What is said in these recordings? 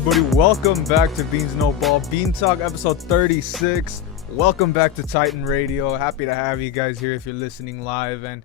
everybody? Welcome back to Beans No Ball Bean Talk, episode 36. Welcome back to Titan Radio. Happy to have you guys here if you're listening live. And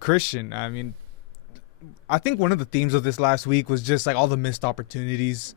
Christian, I think one of the themes of this last week was just like all the missed opportunities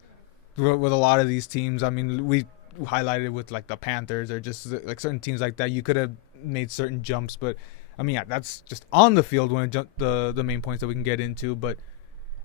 with a lot of these teams. I mean, we highlighted with like the Panthers or just like certain teams like that. You could have made certain jumps, but that's just on the field when the main points that we can get into. But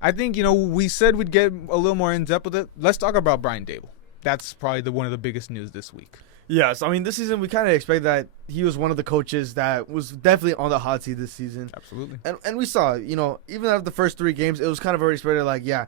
I think, we said we'd get a little more in depth with it. Let's talk about Brian Daboll. That's probably one of the biggest news this week. Yes, this season we kind of expect that he was one of the coaches that was definitely on the hot seat this season. Absolutely. And we saw, even after the first 3 games, it was kind of already spread like, yeah,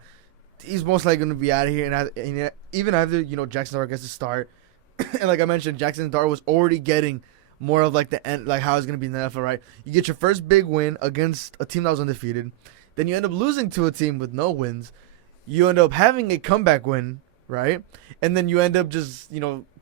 he's most likely going to be out of here. And even after, Jackson Dart gets to start, and like I mentioned, Jackson Dart was already getting more of like the end, like how it's going to be in the NFL, right? You get your first big win against a team that was undefeated. Then you end up losing to a team with no wins. You end up having a comeback win, right? And then you end up just,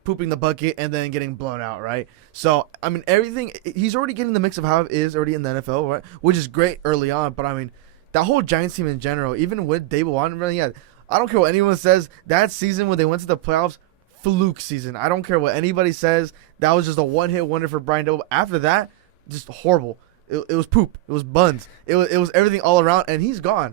pooping the bucket and then getting blown out, right? So, everything, he's already getting the mix of how it is already in the NFL, right? Which is great early on. But, that whole Giants team in general, even with Daboll on, I don't care what anyone says. That season when they went to the playoffs, fluke season. I don't care what anybody says. That was just a one-hit wonder for Brian Daboll. After that, just horrible. It was poop. It was buns. It was everything all around, and he's gone,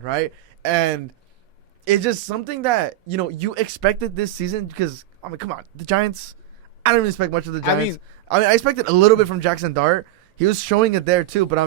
right? And it's just something that, you expected this season because, come on. The Giants, I don't even expect much of the Giants. I expected a little bit from Jackson Dart. He was showing it there, too. But,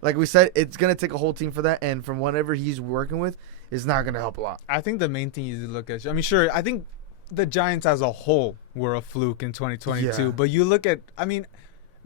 like we said, it's going to take a whole team for that. And from whatever he's working with, it's not going to help a lot. I think the main thing you look at, sure, I think the Giants as a whole were a fluke in 2022. Yeah. But you look at,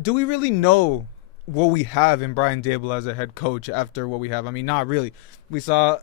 do we really know what we have in Brian Daboll as a head coach after what we have? Not really. We saw,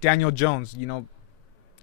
Daniel Jones,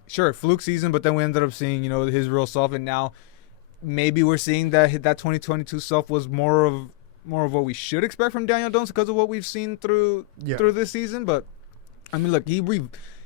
sure, fluke season, but then we ended up seeing, his real self. And now maybe we're seeing that 2022 self was more of what we should expect from Daniel Jones because of what we've seen through this season. But, look, he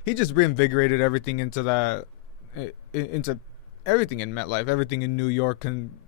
just reinvigorated everything into everything in MetLife, everything in New York,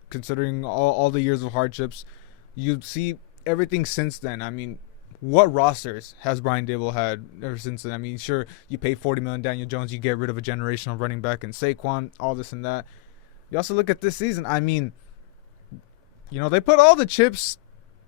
considering all the years of hardships. You see everything since then. What rosters has Brian Daboll had ever since then? Sure, you pay $40 million Daniel Jones, you get rid of a generational running back and Saquon, all this and that. You also look at this season. They put all the chips.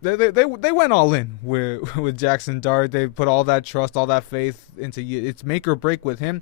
They went all in with Jackson Dart. They put all that trust, all that faith into it's make or break with him,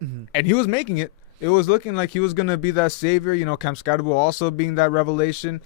and he was making it. It was looking like he was gonna be that savior. Cam Scatterbo also being that revelation.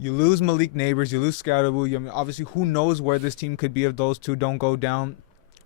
You lose Malik Neighbors, you lose Scatterbo. Obviously, who knows where this team could be if those two don't go down.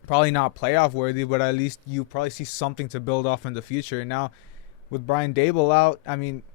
Probably not playoff worthy, but at least you probably see something to build off in the future. And now, with Brian Daboll out,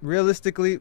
realistically,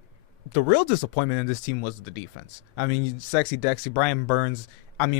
the real disappointment in this team was the defense. Sexy Dexy, Brian Burns.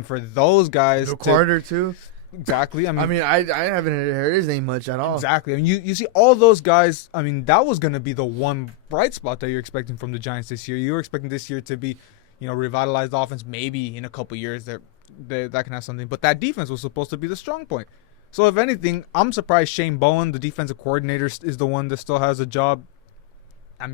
For those guys, Carter too. Exactly. I haven't heard his name much at all. Exactly. You see all those guys. That was going to be the one bright spot that you're expecting from the Giants this year. You were expecting this year to be, revitalized offense. Maybe in a couple years that can have something. But that defense was supposed to be the strong point. So if anything, I'm surprised Shane Bowen, the defensive coordinator, is the one that still has a job.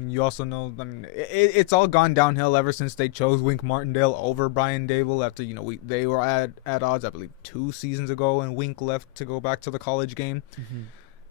You also know, it's all gone downhill ever since they chose Wink Martindale over Brian Daboll after, they were at odds, I believe, 2 seasons ago, and Wink left to go back to the college game. Mm-hmm.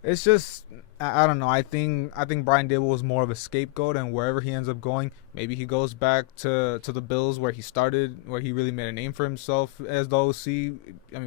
It's just, I don't know. I think Brian Daboll was more of a scapegoat, and wherever he ends up going, maybe he goes back to the Bills where he started, where he really made a name for himself as the OC.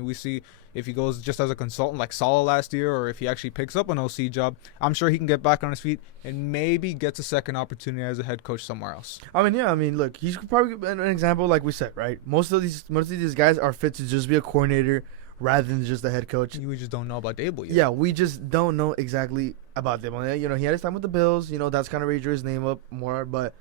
We see if he goes just as a consultant like Saleh last year, or if he actually picks up an OC job, I'm sure he can get back on his feet and maybe gets a second opportunity as a head coach somewhere else. Look, he's probably an example like we said, right? Most of these guys are fit to just be a coordinator rather than just a head coach. We just don't know about Daboll yet. Yeah, we just don't know exactly about Daboll. He had his time with the Bills. That's kind of where he drew his name up more. But,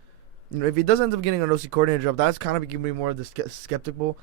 if he does end up getting an OC coordinator job, that's kind of giving me more of the skeptical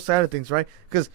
side of things, right? Because,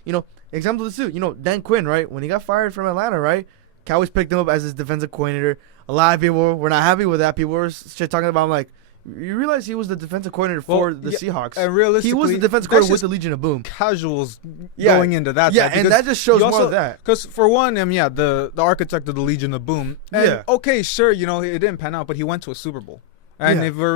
example of this too, Dan Quinn, right? When he got fired from Atlanta, right? Cowboys picked him up as his defensive coordinator. A lot of people were not happy with that. People were talking about him like, you realize he was the defensive coordinator for the Seahawks. And realistically, he was the defensive coordinator with the Legion of Boom. Casuals going into that. Yeah, and that just shows more of that. Because for one, the architect of the Legion of Boom. And okay, sure, it didn't pan out, but he went to a Super Bowl. And if we're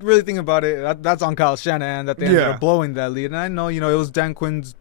really thinking about it, that's on Kyle Shanahan that they ended up blowing that lead. And I know, it was Dan Quinn's,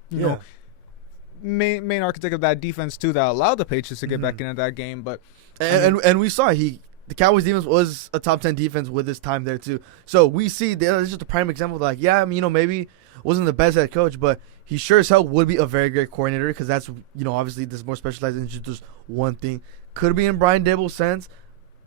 main architect of that defense too that allowed the Patriots to get back into that game. But and we saw the Cowboys defense was a top 10 defense with his time there too. So we see that's just a prime example. Like, yeah, I mean, maybe wasn't the best head coach, but he sure as hell would be a very great coordinator because that's, obviously this more specialized in just one thing. Could be in Brian Daboll's sense,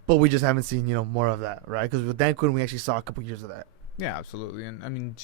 but we just haven't seen, more of that, right? Because with Dan Quinn, we actually saw a couple years of that. Yeah, absolutely. And I mean,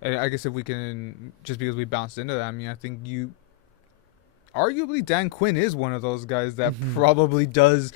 I guess if we can, just because we bounced into that, I mean, I think arguably Dan Quinn is one of those guys that probably does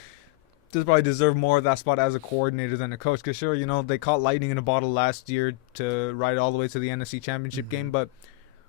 probably deserve more of that spot as a coordinator than a coach. Because sure, they caught lightning in a bottle last year to ride all the way to the NFC Championship game, but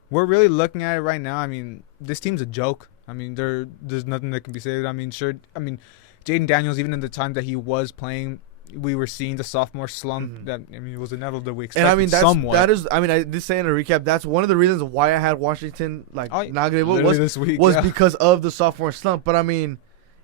we're really looking at it right now. I mean, this team's a joke. I mean, there's nothing that can be said. I mean, sure. I mean, Jaden Daniels, even in the time that he was playing, we were seeing the sophomore slump. That it was inevitable that we expected. And I mean, somewhat. I did say in a recap, that's one of the reasons why I had Washington not gonna able this week, because of the sophomore slump. But I mean,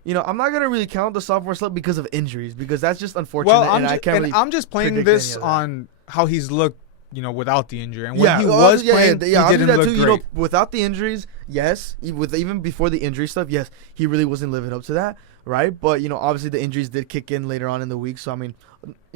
I'm not gonna really count the sophomore slump because of injuries because that's just unfortunate. Well, I'm just playing this on how he's looked, without the injury, and when he was playing, he didn't look great. Without the injuries, yes. Even before the injury stuff, yes, he really wasn't living up to that, right? But obviously the injuries did kick in later on in the week. So I mean,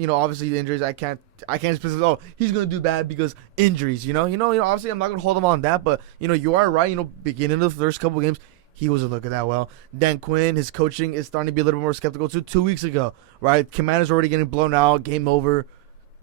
obviously the injuries, I can't specifically. Oh, he's gonna do bad because injuries. Obviously I'm not gonna hold him on that, but you are right. Beginning of the first couple games, he wasn't looking that well. Dan Quinn, his coaching is starting to be a little bit more skeptical too. 2 weeks ago, right? Commander's already getting blown out, game over.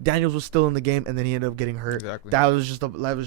Daniels was still in the game, and then he ended up getting hurt. Exactly. That was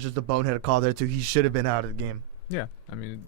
just a bonehead call there too. He should have been out of the game. Yeah, I mean,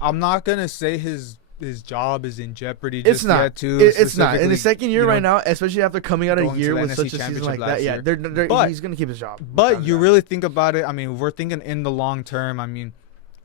I'm not gonna say his job is in jeopardy. It's not. Yet too. It's not. In the second year right now, especially after coming out of a year with such a season like that, he's gonna keep his job. But you really think about it. I mean, we're thinking in the long term. I mean,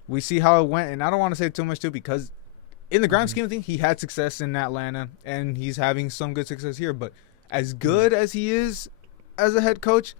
we see how it went, and I don't want to say too much too because, in the grand scheme of things, he had success in Atlanta, and he's having some good success here. But as good as he is as a head coach,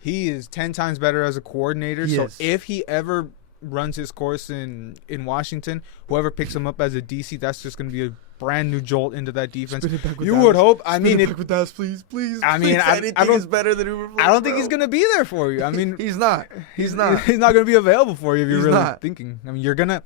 he is 10 times better as a coordinator. So if he ever runs his course in Washington, whoever picks him up as a DC, that's just going to be a brand new jolt into that defense. You would hope. I mean, with us, please. I mean, I don't. Is better than Uber. I don't think he's going to be there for you. I mean, he's not. He's not going to be available for you if you're really thinking. I mean, you're gonna.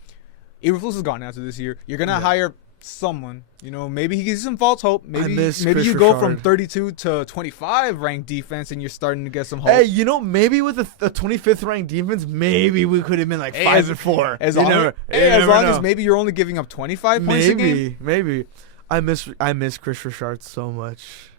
Eberflus is gone after this year. You're gonna hire someone. Maybe he gives you some false hope. Maybe you go from 32 to 25 ranked defense, and you're starting to get some hope. Hey, maybe with a 25th ranked defense, maybe we could have been like 5-4. As long as maybe you're only giving up 25 points a game. Maybe. I miss Chris Richard so much,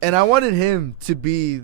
and I wanted him to be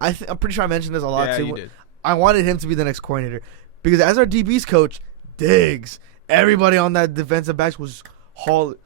I'm pretty sure I mentioned this a lot too. You did. I wanted him to be the next coordinator because as our DBs coach, Diggs, everybody on that defensive backs was Jaron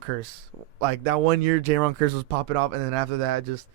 Kearse. Like that 1 year, Jaron Kearse was popping off, and then after that, just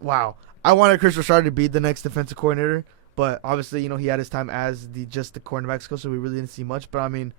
wow. I wanted Chris Richard to be the next defensive coordinator, but obviously, he had his time as the cornerbacks coach, so we really didn't see much. But I mean,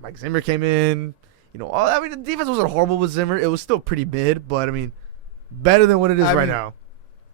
Mike Zimmer came in. The defense wasn't horrible with Zimmer. It was still pretty mid, but I mean, better than what it is right now.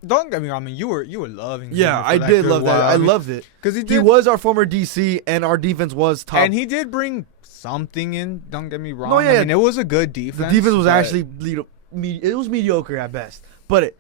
Don't get me wrong. I mean, you were loving. Yeah, I did love that. I loved it because he was our former DC, and our defense was top. And he did bring something in. Don't get me wrong. No, yeah, I mean, it was a good defense. The defense was actually it was mediocre at best, but it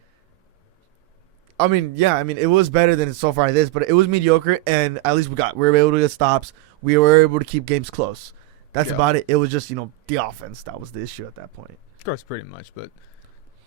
was better than so far this, but it was mediocre, and at least we were able to get stops. We were able to keep games close. That's about it. It was just the offense that was the issue at that point. Of course, pretty much, but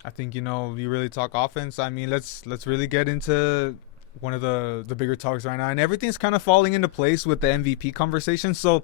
I think you really talk offense. I mean, let's really get into one of the bigger talks right now, and everything's kind of falling into place with the MVP conversation. So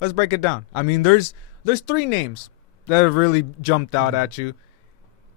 let's break it down. I mean, there's 3 names that have really jumped out at you.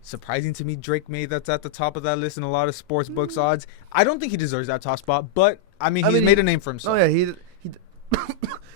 Surprising to me, Drake May, that's at the top of that list in a lot of sports books odds. I don't think he deserves that top spot, but he's made a name for himself. Oh yeah, he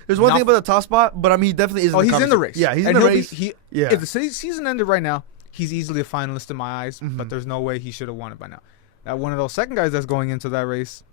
there's one thing about the top spot, but I mean, he definitely is. He's in the race. Yeah, he's in the race. If the season ended right now, he's easily a finalist in my eyes, but there's no way he should have won it by now. Now, one of those second guys that's going into that race,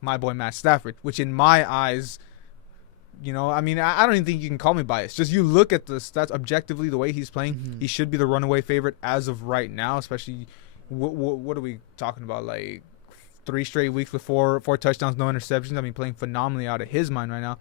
my boy Matt Stafford, which in my eyes, I mean, I don't even think you can call me biased. Just you look at the stats objectively, the way he's playing, he should be the runaway favorite as of right now, especially, what are we talking about, like 3 straight weeks with 4 touchdowns, no interceptions. I mean, playing phenomenally out of his mind right now.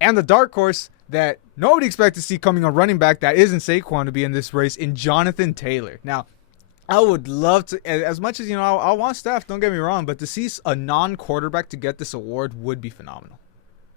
And the dark horse that nobody expects to see coming on running back that isn't Saquon to be in this race in Jonathan Taylor. Now, I would love to, as much as, I want Steph, don't get me wrong, but to see a non-quarterback to get this award would be phenomenal.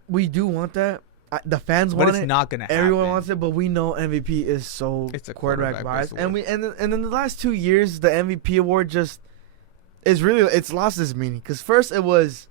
We do want that. The fans But want it's it. not going to happen. Everyone wants it, but we know MVP is so It's a quarterback biased. quarterback-based award. And in the last 2 years, the MVP award just is really, it's lost its meaning. Because first it was,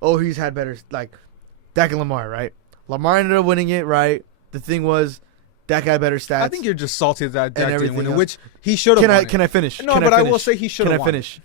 he's had better, like, Dak and Lamar, right? Lamar ended up winning it, right? The thing was, Dak had better stats. I think you're just salty that Dak didn't everything win it, else. which he should have won it. Can I finish? No, Can but I finish? will say he should Can have I won finish?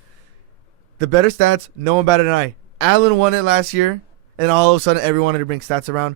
The better stats, no one batted an eye. Allen won it last year, and all of a sudden everyone wanted to bring stats around.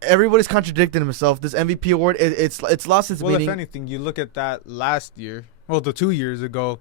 Everybody's contradicting himself. This MVP award, it's lost its Well, meaning. if anything, you look at that last year, the 2 years ago,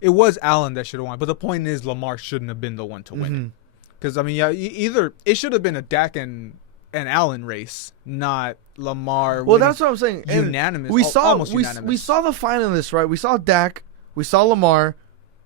it was Allen that should have won. But the point is, Lamar shouldn't have been the one to win it. Because, either it should have been a Dak and Allen race, not Lamar. Well, that's what I'm saying. And Unanimous. We saw almost unanimous. we saw the finalists, right? We saw Dak, we saw Lamar,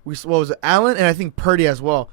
what was it, Allen, and I think Purdy as well.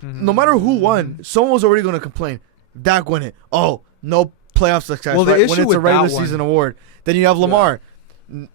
No matter who won, someone was already going to complain. Dak won it. Oh, no playoff success. Well, the right? issue when it's with a regular that one- season award, then you have Lamar.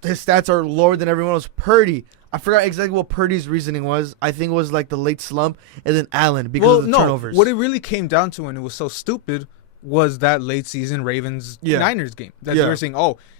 His stats are lower than everyone else. Purdy, I forgot exactly what Purdy's reasoning was. I think it was like the late slump, and then Allen because of the turnovers. What it really came down to, and it was so stupid, was that late season Ravens Niners game. That they were saying,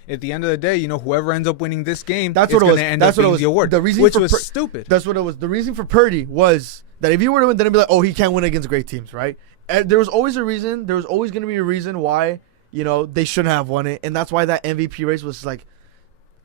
at the end of the day, whoever ends up winning this game, that's is what it was. End That's up what it being was. the award, The reason which for was stupid. That's what it was. The reason for Purdy was that if he were to win, then it'd be like, he can't win against great teams, right? And there was always a reason. There was always going to be a reason why they shouldn't have won it, and that's why that MVP race was like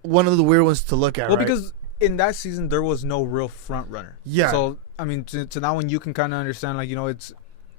one of the weird ones to look at. Well, right? because in that season there was no real front runner. Yeah. So I mean, to that one, you can kind of understand, like,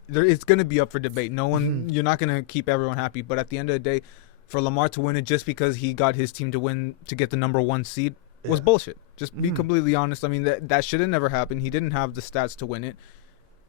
it's going to be up for debate. No one, you're not going to keep everyone happy. But at the end of the day, for Lamar to win it just because he got his team to get the number 1 seed was bullshit. Just be completely honest. I mean, that should have never happened. He didn't have the stats to win it.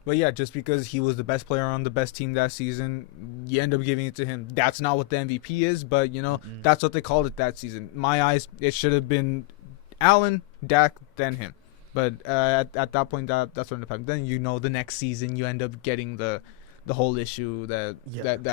But yeah, just because he was the best player on the best team that season, you end up giving it to him. That's not what the MVP is, but that's what they called it that season. My eyes, it should have been Allen, Dak, then him. But at that point, that's what ended up happening. Then the next season you end up getting the whole issue that and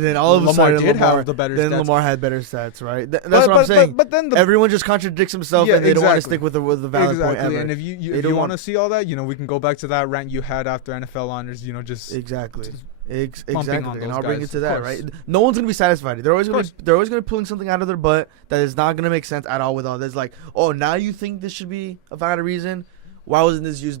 then all of a Lamar sudden did Lamar, have the better then stats. Lamar had better stats, right? That's what I'm saying. But then everyone just contradicts himself, and they don't want to stick with the valid point ever. And if you want to see all that, we can go back to that rant you had after NFL honors. Just exactly. Exactly, And I'll bring it to that, right? No one's gonna be satisfied. They're always gonna be pulling something out of their butt that is not gonna make sense at all. With all this, like, now you think this should be a valid reason? Why wasn't this used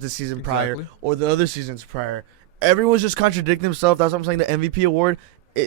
the season prior or the other seasons prior? Everyone's just contradicting themselves. That's what I'm saying. The MVP award,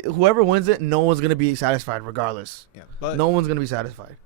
whoever wins it, no one's gonna be satisfied regardless. Yeah, but no one's gonna be satisfied.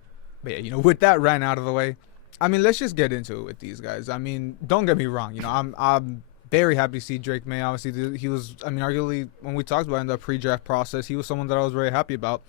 But yeah, with that rant out of the way, I mean, let's just get into it with these guys. I mean, don't get me wrong. I'm very happy to see Drake May. Obviously, he was, arguably, when we talked about it in the pre-draft process, he was someone that I was very happy about.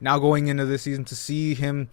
Now going into this season, to see him,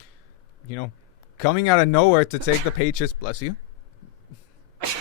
coming out of nowhere to take the Patriots, bless you.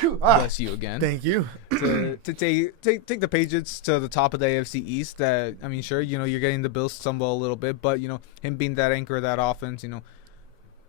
Bless you again. Thank you. to take the Patriots to the top of the AFC East. That, I mean, sure, you're getting the Bills stumble a little bit, but him being that anchor of that offense,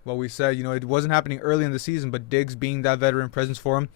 what we said, it wasn't happening early in the season, but Diggs being that veteran presence for him,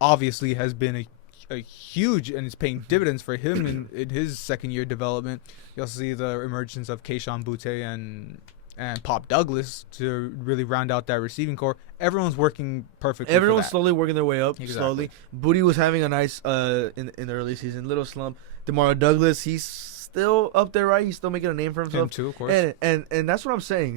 obviously has been a huge, and it's paying dividends for him in his second year development. You also see the emergence of Kayshon Boutte and Pop Douglas to really round out that receiving core. Everyone's working perfectly. Everyone's slowly working their way up. Exactly. Slowly. Booty was having a nice in the early season little slump. DeMario Douglas, he's still up there, right? He's still making a name for himself. Him too, of course. And that's what I'm saying.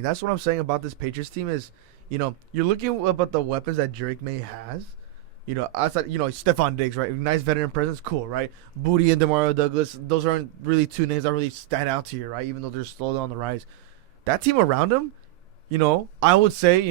That's what I'm saying about this Patriots team is, you're looking about the weapons that Drake May has. Outside, Stephon Diggs, right? Nice veteran presence, cool, right? Booty and DeMario Douglas, those aren't really two names that really stand out to you, right? Even though they're slowly on the rise. That team around him, I would say,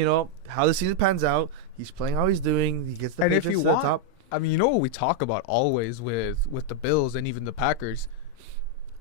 how the season pans out, he's playing how he's doing, he gets the Patriots to the top. I mean, what we talk about always with the Bills and even the Packers,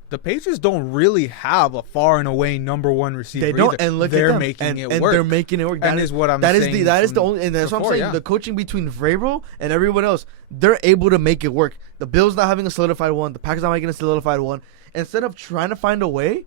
the Patriots don't really have a far and away number one receiver. They don't, either. and look they're at them. making it and work. they're making it work. That is what I'm saying. That is the only, and that's what I'm saying. Yeah. The coaching between Vrabel and everyone else, they're able to make it work. The Bills not having a solidified one, the Packers not making a solidified one. Instead of trying to find a way,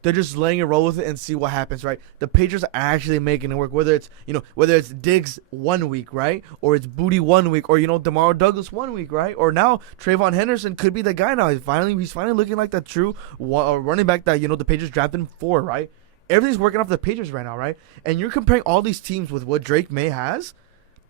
they're just letting it roll with it and see what happens, right? The Patriots are actually making it work. Whether it's Diggs 1 week, right, or it's Booty 1 week, or DeMario Douglas 1 week, right, or now Trayvon Henderson could be the guy now. He's finally looking like that true running back that the Patriots drafted him for, right? everything's working off the Patriots right now, right? And you're comparing all these teams with what Drake May has.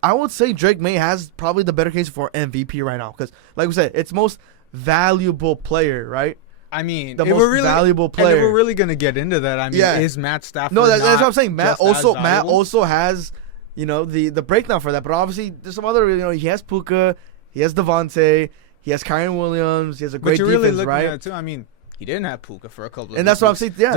I would say Drake May has probably the better case for MVP right now because, like we said, it's most valuable player, right? I mean, The if most we're really, valuable and player. if we're really gonna get into that, I mean, Yeah. is Matt Stafford? No, that's not what I'm saying. Matt just as Matt valuable? also has, the breakdown for that. But obviously, there's some other. He has Puka, he has Devontae, he has Kyron Williams, he has a But great you're really defense, looking right? at it too. I mean, he didn't have Puka for a couple of And that's what I'm weeks. saying. Yeah,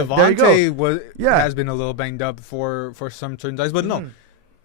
there you go. Devontae has been a little banged up for some certain times, but no, Mhm.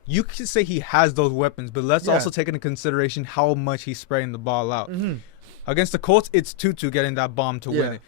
you can say he has those weapons. But let's Yeah. also take into consideration how much he's spraying the ball out. Mhm. Against the Colts, it's Tutu getting that bomb to win Yeah. it.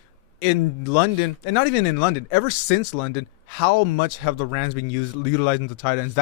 In London, and not even in London, ever since London, how much have the Rams been utilizing the tight ends?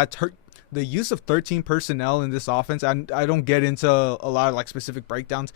The use of 13 personnel in this offense, and I don't get into a lot of like specific breakdowns,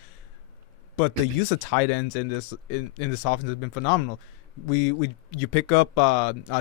but the use of tight ends in this offense has been phenomenal. You pick up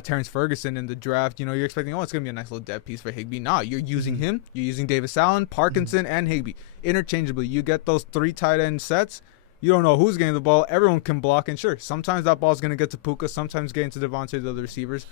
Terrence Ferguson in the draft. You're expecting, it's gonna be a nice little depth piece for Higbee. Nah, you're using him. You're using Davis Allen, Parkinson, and Higbee interchangeably. You get those 3 tight end sets. You don't know who's getting the ball. Everyone can block, and sure, sometimes that ball's gonna get to Puka, sometimes getting to Devontae, the other receivers.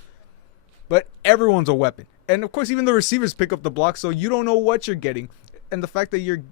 But everyone's a weapon, and of course, even the receivers pick up the block, so you don't know what you're getting. And the fact that you're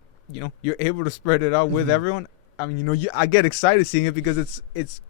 able to spread it out with everyone. I mean, I get excited seeing it because it's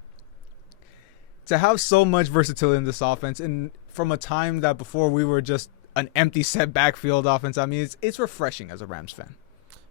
to have so much versatility in this offense, and from a time that before we were just an empty set backfield offense. I mean, it's refreshing as a Rams fan.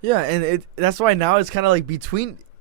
Yeah, and that's why now it's kind of like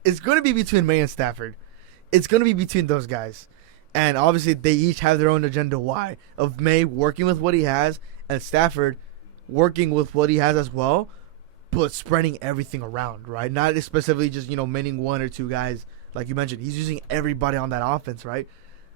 it's going to be between May and Stafford. It's going to be between those guys. And obviously they each have their own agenda why. Of May working with what he has and Stafford working with what he has as well, but spreading everything around, right? Not specifically just, maining 1 or 2 guys. Like you mentioned, he's using everybody on that offense, right?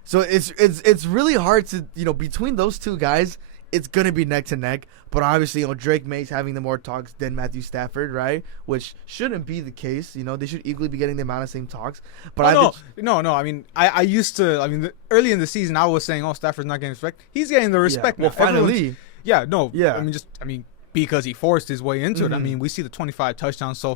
So it's really hard to, between those 2 guys, it's going to be neck to neck. But obviously, Drake May's having the more talks than Matthew Stafford, right? Which shouldn't be the case. They should equally be getting the amount of same talks. But no. I mean, I used to. I mean, early in the season, I was saying, Stafford's not getting respect. He's getting the respect now. Well, finally. Yeah, no. Yeah. I mean, because he forced his way into it. I Mhm. mean, we see the 25 touchdowns so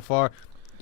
far.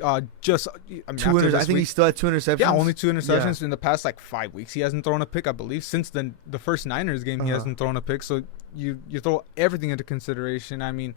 I mean, 200. I think he's still at 2 interceptions. Yeah, only 2 interceptions in the past 5 weeks. He hasn't thrown a pick, I believe. Since then, the first Niners game, he hasn't thrown a pick. So you throw everything into consideration. I mean,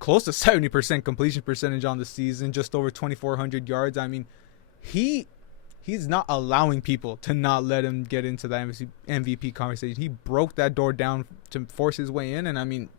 close to 70% completion percentage on the season, just over 2,400 yards. I mean, he's not allowing people to not let him get into that MVP conversation. He broke that door down to force his way in, and I mean,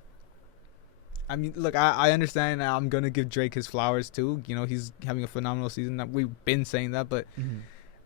look, I understand. I'm gonna give Drake his flowers too. He's having a phenomenal season. We've been saying that, but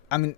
I mean,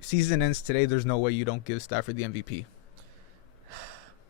season ends today. There's no way you don't give Stafford the MVP.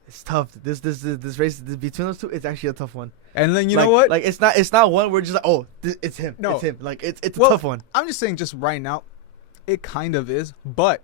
It's tough. This race between those 2, it's actually a tough one. And then you know what? Like it's not one where just like, it's him. No. It's him. Like it's a tough one. I'm just saying, just right now, it kind of is. But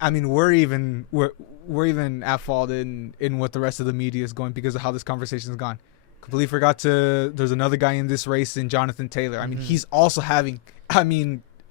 I mean, we're even at fault in what the rest of the media is going because of how this conversation has gone. Completely forgot there's another guy in this race in Jonathan Taylor. I mean, he's also having,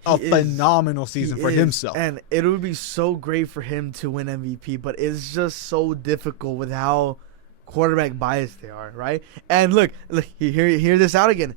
a phenomenal season for himself. And it would be so great for him to win MVP, but it's just so difficult with how quarterback biased they are, right? And look, hear this out again.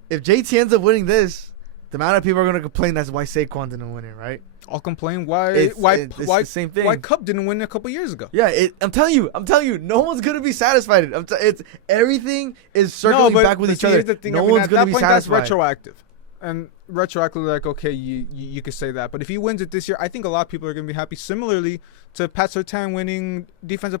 If JT ends up winning this, the amount of people are going to complain that's why Saquon didn't win it, right? I'll complain why It's the same thing. Why Cup didn't win a couple years ago. Yeah, I'm telling you, no one's gonna be satisfied. It's everything is circling back with each other. Here's the thing, No one's at gonna that be point, satisfied. That's retroactive, and retroactively, like, okay, you could say that, but if he wins it this year, I think a lot of people are gonna be happy. Similarly to Pat Surtain winning Defensive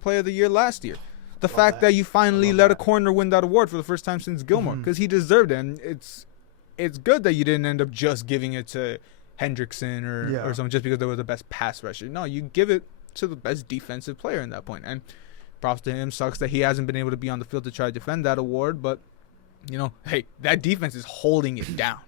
Player of the Year last year, the fact that you finally let a corner win that award for the first time since Gilmore, because he deserved it, and it's good that you didn't end up just giving it to Hendrickson or something just because they were the best pass rusher. No, you give it to the best defensive player in that point. And props to him. Sucks that he hasn't been able to be on the field to try to defend that award. But, hey, that defense is holding it down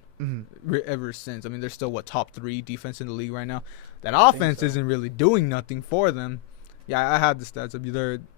ever since. I mean, they're still, top 3 defense in the league right now. That offense isn't really doing nothing for them. Yeah, I have the stats.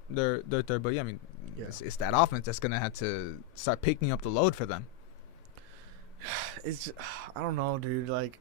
They're third. But, yeah, I mean, it's that offense that's going to have to start picking up the load for them. It's just, I don't know, dude. Like,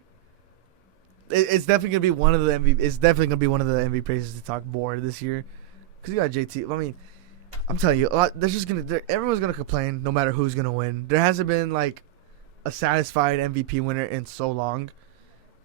it's definitely gonna be one of the MVP. It's definitely gonna be one of the MVP races to talk more this year, because you got JT. I mean, I'm telling you, everyone's gonna complain no matter who's gonna win. There hasn't been like a satisfied MVP winner in so long,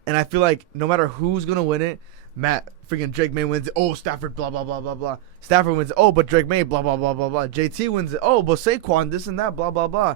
and I feel like no matter who's gonna win it, Freaking Drake May wins it. Oh, Stafford, blah, blah, blah, blah, blah. Stafford wins it. Oh, but Drake May, blah, blah, blah, blah, blah. JT wins it. Oh, but Saquon, this and that, blah, blah, blah.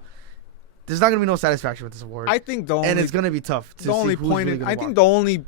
There's not going to be no satisfaction with this award. I think and it's going to be tough to the see only who's point. really gonna I walk. think the only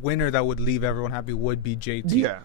winner that would leave everyone happy would be JT. Yeah.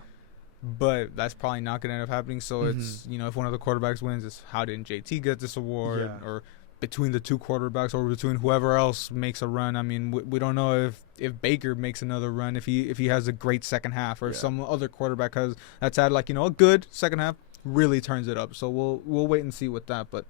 But that's probably not going to end up happening. So Mm-hmm. it's, if one of the quarterbacks wins, it's how didn't JT get this award? Yeah. Or between the two quarterbacks or between whoever else makes a run. I mean, we don't know if Baker makes another run, if he has a great second half, or if some other quarterback that's had like, a good second half, really turns it up. So we'll wait and see with that. But,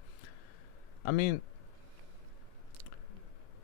I mean,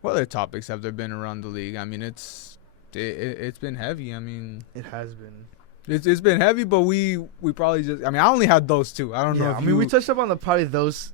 what other topics have there been around the league? I mean, it's been heavy. I mean, It has been. it's been heavy, but we probably just. I mean, I only had those two. I don't know. Yeah, If we touched up on probably those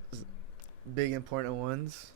big important ones.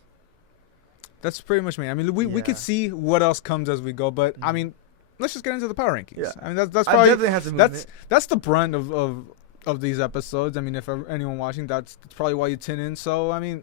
That's pretty much me. I mean, we could Yeah. see what else comes as we go, but I mean, let's just get into the power rankings. Yeah. I mean, that's I probably definitely have to move that's the brunt of these episodes. I mean, if anyone watching, that's probably why you tune in. So, I mean,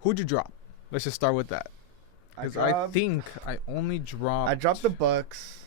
who'd you drop? Let's just start with that. Because I think I only dropped. I dropped the Bucks.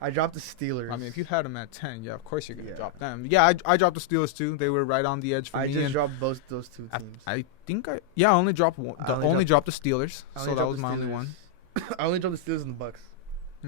I dropped the Steelers. I mean, if you had them at 10, yeah, of course you're gonna Yeah. drop them. Yeah, I dropped the Steelers too. They were right on the edge for I me. just and dropped both those two teams. I think I only dropped one. I Only dropped the Steelers, I so only that dropped was the my only Steelers. one. I only dropped the Steelers and the Bucks.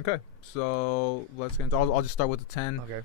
Okay, so let's get into. I'll just start with the 10. Okay.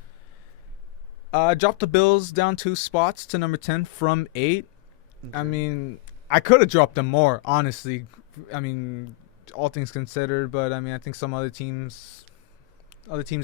I dropped the Bills down 2 spots to number 10 from 8. I mean, I could have dropped them more, honestly. I mean, all things considered, but I mean, I think some other teams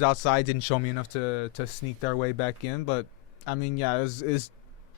outside didn't show me enough to sneak their way back in. But I mean, yeah, it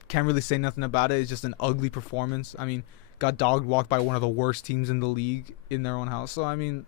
can't really say nothing about it. It's just an ugly performance. I mean, got dog walked by one of the worst teams in the league in their own house. So I mean,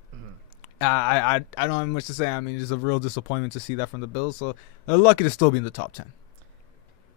I don't have much to say. I mean, it's a real disappointment to see that from the Bills. So they're lucky to still be in the top 10.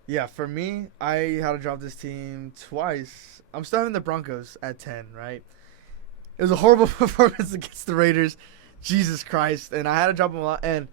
Yeah, for me, I had to drop this team twice. I'm still having the Broncos at 10, right? It was a horrible performance against the Raiders. Jesus Christ. And I had to drop them a lot. And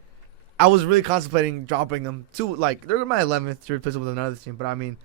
I was really contemplating dropping them to, like, they're my 11th to replace them with another team. But I mean,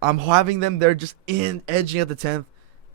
I'm having them. They're just edging at the 10th.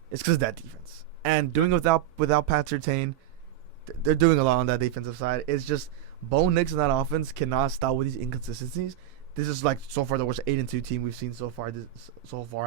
It's because of that defense. And doing it without Pat Surtain, they're doing a lot on that defensive side. It's just Bo Nix in that offense cannot stop with these inconsistencies. This is like so far the worst 8-2 team we've seen so far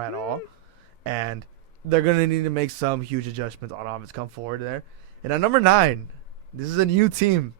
at all, and they're gonna need to make some huge adjustments on offense come forward there. And at number 9, this is a new team,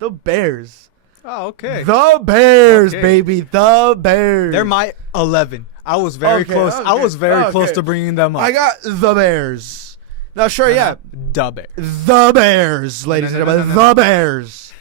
the Bears. Oh, okay. The Bears, Okay. baby, the Bears. They're my 11. I was very close. I was very close to bringing them up. I got the Bears. Now, sure, yeah, The Bears. the Bears, ladies and gentlemen, the Bears.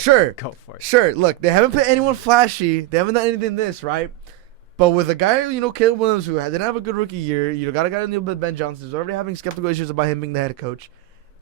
Sure. Go for it. Sure, look, they haven't put anyone flashy. They haven't done anything this, right? But with a guy, Caleb Williams, who didn't have a good rookie year, got a guy in Ben Johnson, who's already having skeptical issues about him being the head coach.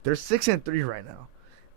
They're 6-3 right now.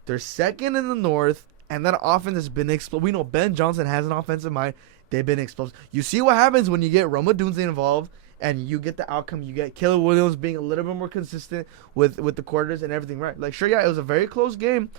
They're second in the North, and that offense has been explosive. We know Ben Johnson has an offensive mind. They've been explosive. You see what happens when you get Roma Dunze involved, and you get the outcome. You get Caleb Williams being a little bit more consistent with the quarters and everything, right? Like, sure, yeah, it was a very close game,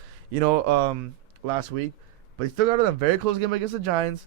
last week, but he still got a very close game against the Giants,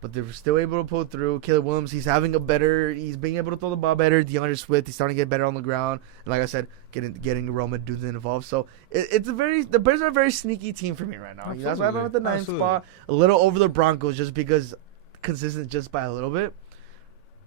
but they were still able to pull through. Caleb Williams, he's being able to throw the ball better. DeAndre Swift, he's starting to get better on the ground, and like I said, getting Roma Dunze involved. So the Bears are a very sneaky team for me right now. That's why I'm at the 9th spot, a little over the Broncos, just because consistent just by a little bit.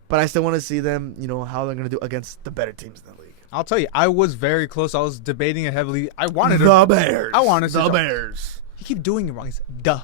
But I still want to see them, how they're going to do against the better teams in the league. I'll tell you, I was very close. I was debating it heavily. I wanted the Bears. I wanted the to Bears. You keep doing it wrong. It's the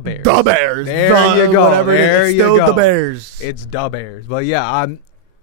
Bears. The Bears. There you go. Whatever There it is, you still go. the Bears. It's the Bears. But yeah,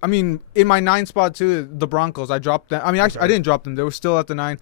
I mean, in my 9 spot too, the Broncos, I dropped them. I mean, actually, I didn't drop them. They were still at the 9.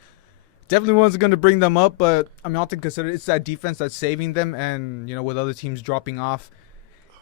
Definitely wasn't going to bring them up, but I mean, all things considered, it's that defense that's saving them. And, with other teams dropping off,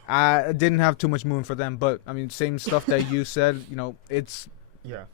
I didn't have too much moving for them. But, I mean, same stuff that you said, it's... Yeah.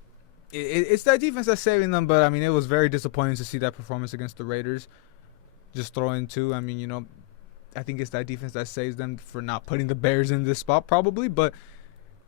It's that defense that's saving them, but I mean, it was very disappointing to see that performance against the Raiders. Just throw in 2. I mean, I think it's that defense that saves them for not putting the Bears in this spot, probably. But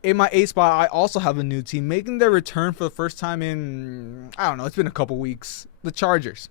in my 8 spot, I also have a new team making their return for the first time in, I don't know, it's been a couple weeks. The Chargers.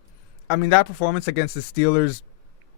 I mean, that performance against the Steelers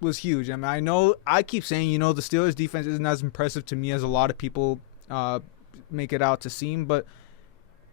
was huge. I mean, I know I keep saying, the Steelers defense isn't as impressive to me as a lot of people make it out to seem, but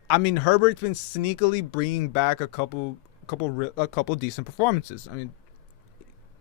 I mean, Herbert's been sneakily bringing back a couple a couple decent performances. I mean,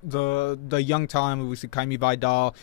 the young talent we see Kaimi Vidal.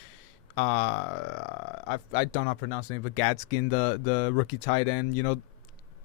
I don't know how to pronounce the name, but Gadskin, the rookie tight end. You know,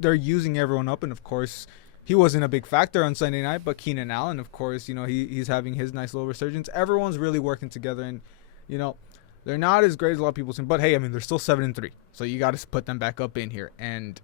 they're using everyone up, and of course, he wasn't a big factor on Sunday night. But Keenan Allen, of course, you know he's having his nice little resurgence. Everyone's really working together, and you know they're not as great as a lot of people think. But hey, I mean they're still 7-3, so you got to put them back up in here. And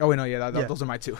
oh wait, no, yeah, those are my two.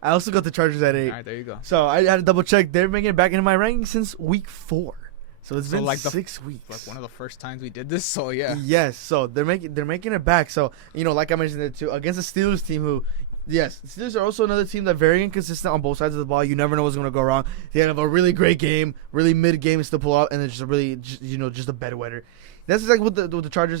I also got the Chargers at 8. All right, there you go. So I had to double check. They're making it back into my ranking since week 4. So it's been like 6 weeks. Like one of the first times we did this. So yeah. Yes. So they're making it back. So you know, like I mentioned it too, against the Steelers team, who, yes, the Steelers are also another team that's very inconsistent on both sides of the ball. You never know what's going to go wrong. They have a really great game, really mid game to pull out, and then just a really, just a bedwetter. That's exactly what the Chargers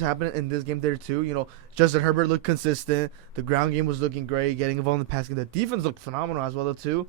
happened in this game there too. You know, Justin Herbert looked consistent. The ground game was looking great, getting involved in the passing. The defense looked phenomenal as well though too.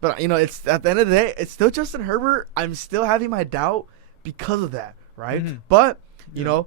But you know, it's at the end of the day, it's still Justin Herbert. I'm still having my doubt because of that, right? Mm-hmm. But you know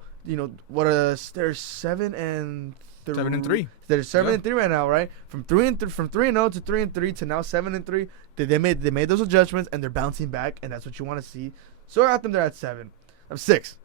what? They're 7-3. 7-3. They're 7-3 right now, right? From 3-0 to 3-3 to now 7-3. They made those adjustments and they're bouncing back, and that's what you want to see. So I got them there at 7. I'm 6.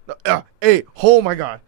8. Oh my god.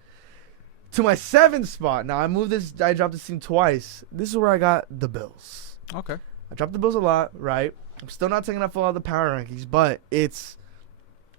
To my 7th spot. Now I dropped this team twice. This is where I got the Bills. Okay. I dropped the Bills a lot, right? I'm still not taking up a lot of the power rankings, but it's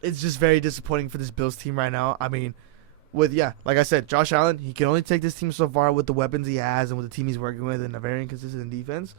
just very disappointing for this Bills team right now. I mean, like I said, Josh Allen, he can only take this team so far with the weapons he has and with the team he's working with and a very inconsistent defense.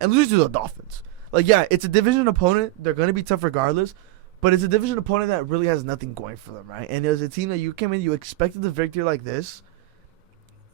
And lose to the Dolphins. Like, yeah, it's a division opponent. They're going to be tough regardless. But it's a division opponent that really has nothing going for them, right? And it was a team that you came in, you expected the victory like this,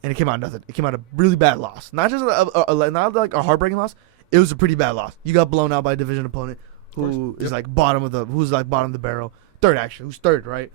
and it came out nothing. It came out a really bad loss. Not just not like a heartbreaking loss. It was a pretty bad loss. You got blown out by a division opponent who's like bottom of the barrel. Third, actually. Who's third, right?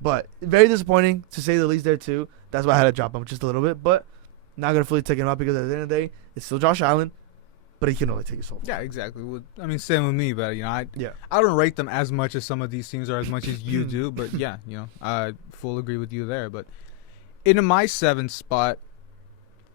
But very disappointing, to say the least, there, too. That's why I had to drop him just a little bit. But not going to fully take him out because at the end of the day, it's still Josh Allen, but he can only take you so far. Yeah, exactly. I mean, same with me, but, you know, I don't rate them as much as some of these teams or as much as you do. But, yeah, you know, I full agree with you there. But in my 7th spot,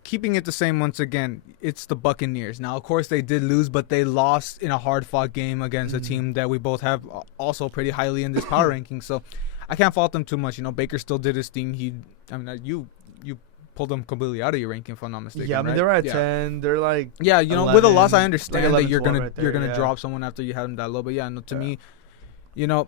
keeping it the same once again, it's the Buccaneers. Now, of course, they did lose, but they lost in a hard-fought game against a team that we both have also pretty highly in this power ranking. So I can't fault them too much. You know, Baker still did his thing. You pulled them completely out of your ranking, if I'm not mistaken. Yeah, I mean, right? they're at 10. They're like, yeah, you know, 11, with a loss, I understand like that you're 11, 12 gonna drop someone after you had them that low. But yeah, no, to me, you know,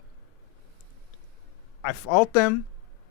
I fault them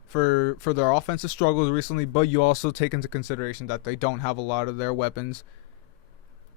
for their offensive struggles recently, but you also take into consideration that they don't have a lot of their weapons.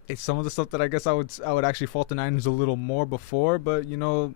It's some of the stuff that I guess I would actually fault the Niners a little more before, but you know,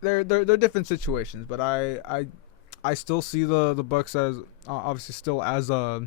they're different situations. But I still see the Bucs as obviously still as a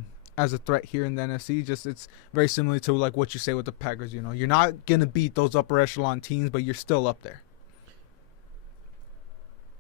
threat here in the NFC. Just it's very similar to like what you say with the Packers. You know, you're not gonna beat those upper echelon teams, but you're still up there.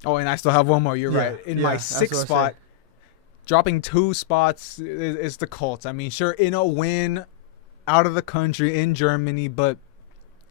Oh, and I still have one more. You're right. In my 6th spot, dropping 2 spots is the Colts. I mean, sure, in a win out of the country in Germany, but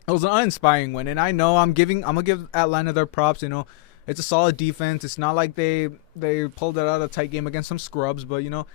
it was an uninspiring win. And I know I'm gonna give Atlanta their props. You know, it's a solid defense. It's not like they pulled it out a tight game against some scrubs, but you know,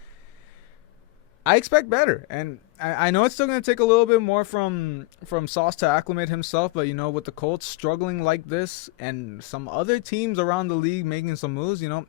I expect better. And I know it's still going to take a little bit more from Sauce to acclimate himself, but, you know, with the Colts struggling like this and some other teams around the league making some moves, you know,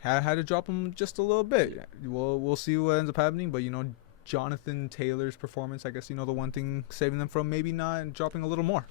had to drop him just a little bit. We'll see what ends up happening, but, you know, Jonathan Taylor's performance, I guess, you know, the one thing saving them from maybe not dropping a little more.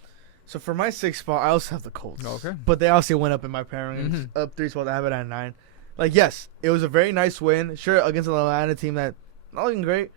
So for my 6th spot, I also have the Colts. Okay. But they also went up in my power rankings, up 3 spots. I have it at 9. Like, yes, it was a very nice win. Sure, against an Atlanta team that not looking great,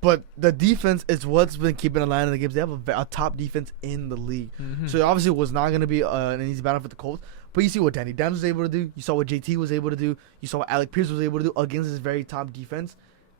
but the defense is what's been keeping Atlanta in the games. They have a top defense in the league. So it obviously was not going to be an easy battle for the Colts. But you see what Danny Dimes was able to do. You saw what JT was able to do. You saw what Alec Pierce was able to do against this very top defense.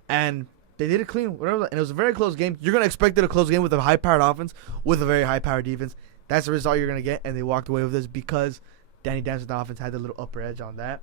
And they did it clean. Whatever. And it was a very close game. You're going to expect it a close game with a high-powered offense with a very high-powered defense. That's the result you're going to get. And they walked away with this because Danny Dimes with the offense had a little upper edge on that.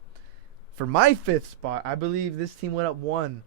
For my 5th spot, I believe this team went up 1.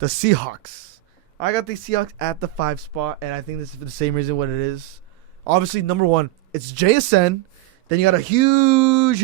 The Seahawks. I got the Seahawks at the 5 spot, and I think this is for the same reason what it is. Obviously, number 1, it's JSN. Then you got a huge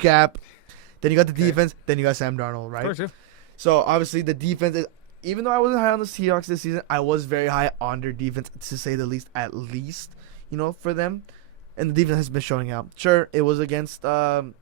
gap. Then you got the defense. Then you got Sam Darnold, right? Of course, yeah. So, obviously, the defense is even though I wasn't high on the Seahawks this season, I was very high on their defense, to say the least, for them. And the defense has been showing out. Sure, it was against a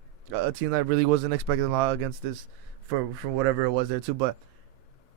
team that really wasn't expecting a lot against this from whatever it was there too, but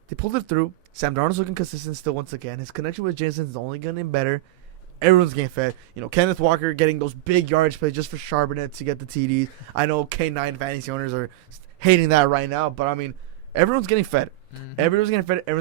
they pulled it through. Sam Darnold's looking consistent still once again. His connection with Jason is only getting better. Everyone's getting fed. Kenneth Walker getting those big yardage plays just for Charbonnet to get the TDs. I know K9 fantasy owners are hating that right now, but I mean, everyone's getting fed. Mm-hmm. Everyone's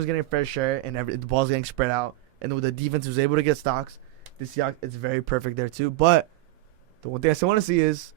getting a fair share, and the ball's getting spread out. And with the defense who's able to get stocks, the Seahawks, it's very perfect there too. But the one thing I still want to see is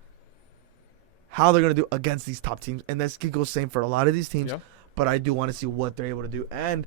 how they're going to do against these top teams. And this could go same for a lot of these teams. Yeah. But I do want to see what they're able to do. And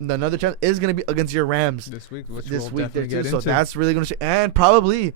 another chance is going to be against your Rams this week, which this we'll week definitely there get too. into. So that's really going to and probably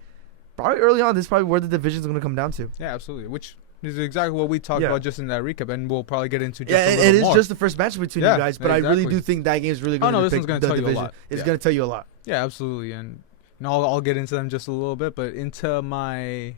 early on, this is probably where the division's going to come down to. Yeah, absolutely. Which is exactly what we talked about just in that recap, and we'll probably get into just yeah, a little it is more. just the first match between you guys, but I really do think that game is really going to this one's going to tell division. you a lot. It's going to tell you a lot. Yeah, absolutely. And I'll get into them just a little bit, but into my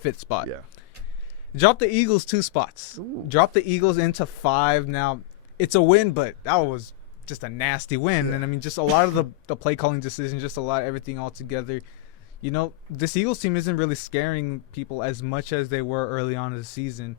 fifth spot. Yeah. Drop the Eagles 2 spots. Ooh. Drop the Eagles into 5. Now, it's a win, but that was just a nasty win. Yeah. And I mean, just a lot of the play calling decisions, just a lot of everything all together. This Eagles team isn't really scaring people as much as they were early on in the season.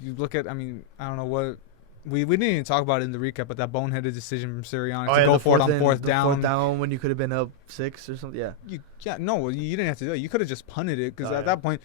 You look at, I don't know what. We didn't even talk about it in the recap, but that boneheaded decision from Sirianni to go for it on fourth down. Fourth down when you could have been up 6 or something. Yeah. You didn't have to do it. You could have just punted it because at that point,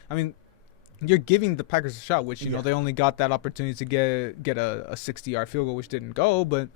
you're giving the Packers a shot, which they only got that opportunity to get a 60-yard field goal, which didn't go. But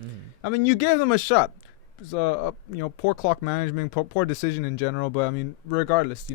you gave them a shot. It was poor clock management, poor decision in general. But regardless,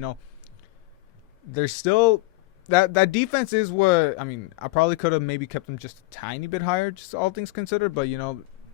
there's still that defense is what I probably could have maybe kept them just a tiny bit higher, just all things considered. But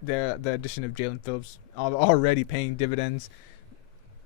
the addition of Jalen Phillips already paying dividends.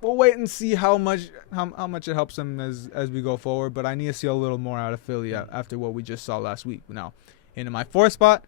We'll wait and see how much it helps them as we go forward. But I need to see a little more out of Philly after what we just saw last week. Now, into my 4th spot,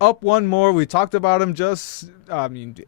up one more. We talked about him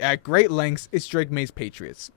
at great lengths. It's Drake May's Patriots.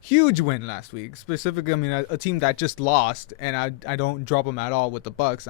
Huge win last week. Specifically, a team that just lost, and I don't drop them at all with the Bucks.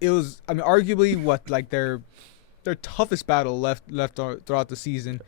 It was arguably their toughest battle left throughout the season.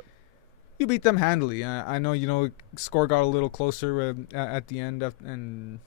You beat them handily. I know, score got a little closer at the end, and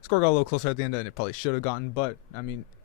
score got a little closer at the end than it probably should have gotten. But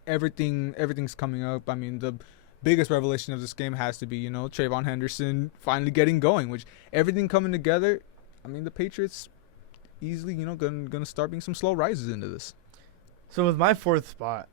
everything's coming up. The biggest revelation of this game has to be Trayvon Henderson finally getting going, which everything coming together. The Patriots easily gonna start being some slow rises into this. So with my 4th spot,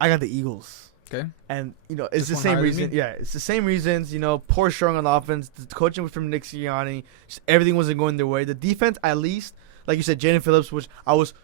I got the Eagles. Okay. And, it's the same reason. Yeah, it's the same reasons. Poor showing on the offense. The coaching was from Nick Sirianni. Just everything wasn't going their way. The defense, at least, like you said, Jalen Phillips, which I was,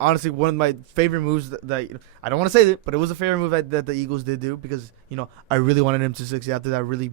honestly, one of my favorite moves that I don't want to say it, but it was a favorite move that the Eagles did do because, I really wanted him to succeed after that really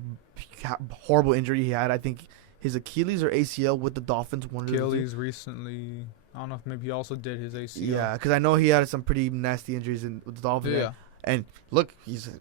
horrible injury he had. I think his Achilles or ACL with the Dolphins. Achilles recently. I don't know if maybe he also did his ACL. Yeah, because I know he had some pretty nasty injuries with the Dolphins. Yeah. And look,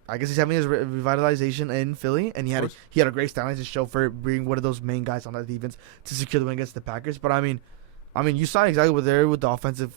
I guess he's having his revitalization in Philly, and he had a great style to show for being one of those main guys on that defense to secure the win against the Packers. But you saw exactly what they're with the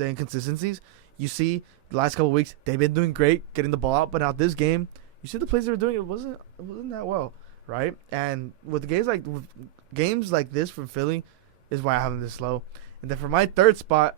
inconsistencies. You see the last couple of weeks they've been doing great getting the ball out, but now this game, you see the plays they were doing, it wasn't that well, right? And with games like this from Philly, is why I have them this low. And then for my 3rd spot,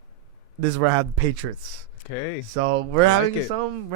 this is where I have the Patriots. Okay. So we're having some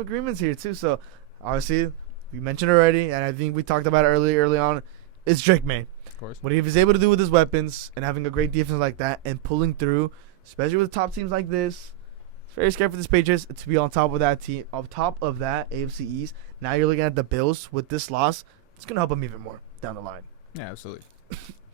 agreements here too. So obviously we mentioned already, and I think we talked about it early on. It's Drake May. Of course. What he was able to do with his weapons and having a great defense like that and pulling through, especially with top teams like this, it's very scary for this Patriots to be on top of that team, on top of that AFC East. Now you're looking at the Bills with this loss. It's gonna help them even more down the line. Yeah, absolutely.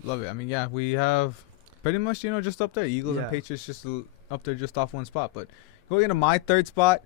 Love it. We have pretty much just up there. Eagles and Patriots just up there, just off one spot. But going into my 3rd spot,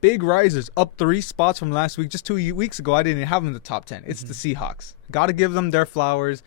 big risers, up 3 spots from last week. Just 2 weeks ago, I didn't have them in the top 10. It's the Seahawks. Got to give them their flowers.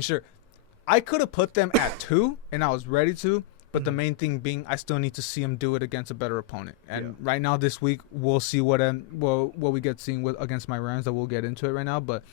Sure, I could have put them at 2, and I was ready to. But the main thing being, I still need to see them do it against a better opponent. And right now, this week, we'll see what we get seeing against my Rams. That we'll get into it right now. But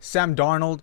Sam Darnold.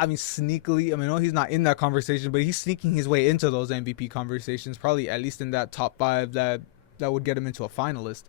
Sneakily, no, he's not in that conversation, but he's sneaking his way into those MVP conversations, probably at least in that top 5 that that would get them into a finalist.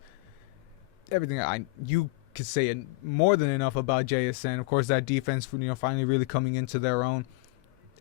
Everything you could say more than enough about JSN. Of course, that defense, finally really coming into their own.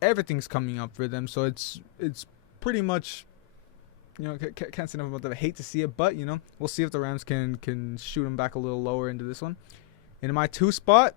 Everything's coming up for them, so it's pretty much, can't say enough about that. I hate to see it, but we'll see if the Rams can shoot them back a little lower into this one. In my 2 spot,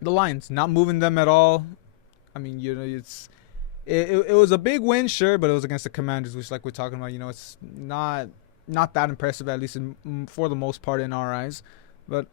the Lions, not moving them at all. I mean, it was a big win, sure, but it was against the Commanders, which, like we're talking about, it's not that impressive, at least for the most part in our eyes. But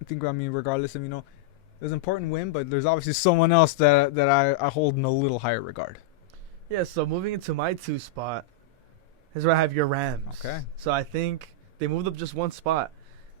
I think, regardless of, it was an important win, but there's obviously someone else that I hold in a little higher regard. Yeah, so moving into my 2 spot, here's where I have your Rams. Okay. So I think they moved up just 1 spot.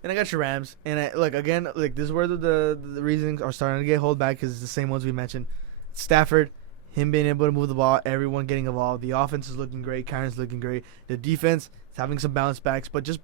And I got your Rams. And this is where the reasons are starting to get hold back because it's the same ones we mentioned. Stafford, him being able to move the ball, everyone getting involved. The offense is looking great. Kyron's looking great. The defense is having some bounce backs. But just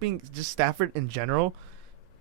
Stafford in general,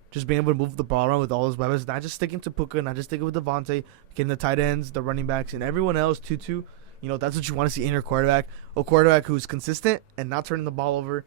just being able to move the ball around with all his weapons, not just sticking to Puka, not just sticking with Devontae, getting the tight ends, the running backs, and everyone else, Tutu. That's what you want to see in your quarterback. A quarterback who's consistent and not turning the ball over.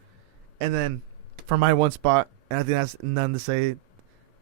And then for my 1 spot, and I think that's none to say,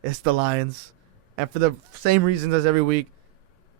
it's the Lions. And for the same reasons as every week,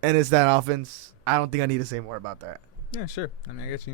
and it's that offense. I don't think I need to say more about that. Yeah, sure. I mean, I guess,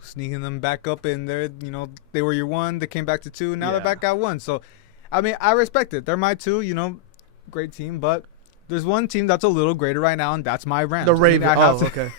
sneaking them back up in there, they were your 1, they came back to 2, now they're back at 1. So, I mean, I respect it. They're my 2, great team, but there's one team that's a little greater right now, and that's my Rams. The Ravens. Okay.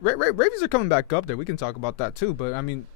Ravens are coming back up there. We can talk about that too. But, I mean,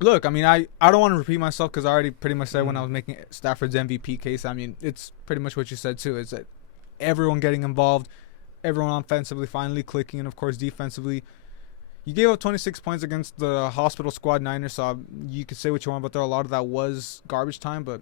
look, I don't want to repeat myself because I already pretty much said when I was making Stafford's MVP case. I mean, it's pretty much what you said too. Is that everyone getting involved, everyone offensively finally clicking, and, of course, defensively. You gave up 26 points against the hospital squad Niners, so you could say what you want, but a lot of that was garbage time. But,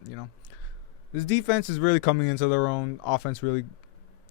this defense is really coming into their own, offense really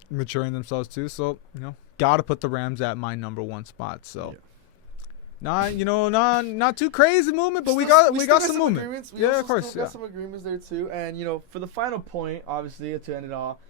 maturing themselves too. So, got to put the Rams at my number 1 spot. So, not too crazy movement, but we got some movement. Yeah, of course. Got some agreements there too. And, for the final point, obviously, to end it all,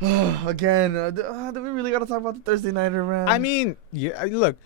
again, do we really got to talk about the Thursday Nighter, man? I mean, yeah, look,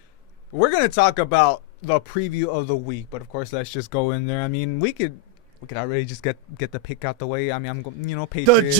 we're going to talk about the preview of the week, but of course, let's just go in there. I mean, we could already just get the pick out the way. I mean, I'm going, Patriots.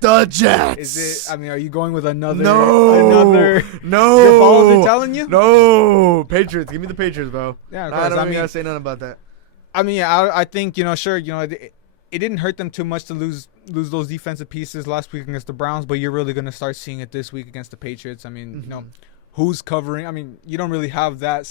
The Jets. Is it? I mean, are you going with another? No. Your balls are telling you? No. Patriots. Give me the Patriots, bro. Yeah, I don't even gotta say nothing about that. I mean, yeah, I think, sure, it didn't hurt them too much to lose those defensive pieces last week against the Browns, but you're really going to start seeing it this week against the Patriots. I mean, who's covering? I mean, you don't really have that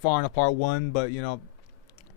far and apart one, but,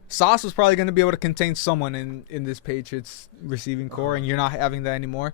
Sauce was probably going to be able to contain someone in this Patriots receiving core, and you're not having that anymore.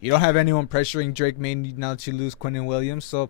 You don't have anyone pressuring Drake May now that you lose Quinnen Williams. So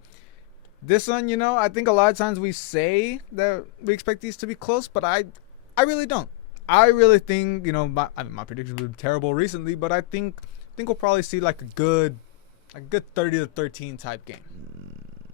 this one, I think a lot of times we say that we expect these to be close, but I really don't. I really think, my predictions have been terrible recently, but I think we'll probably see like a good 30-13 type game.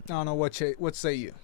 I don't know what say you.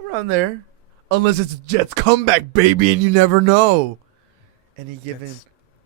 Around there. Unless it's Jets comeback, baby, and you never know. Any given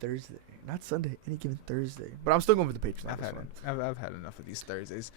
Thursday. Not Sunday, any given Thursday. But I'm still going with the Patriots. I've had enough of these Thursdays.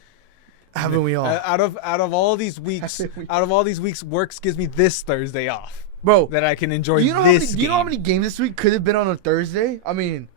Haven't we all? Out of all these weeks, works gives me this Thursday off. Bro, that I can enjoy you know this game. You know how many games this week could have been on a Thursday? I mean,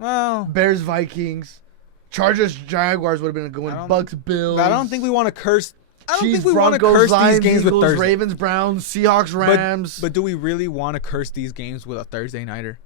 well, Bears, Vikings, Chargers, Jaguars would have been a good one. Bucks, Bills. I don't think we want to curse. I don't Chiefs, think we want to Broncos, curse Lions, these games Eagles, with Thursday. Ravens, Browns, Seahawks, Rams. But do we really want to curse these games with a Thursday nighter?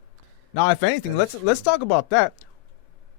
Now, if anything, let's talk about that.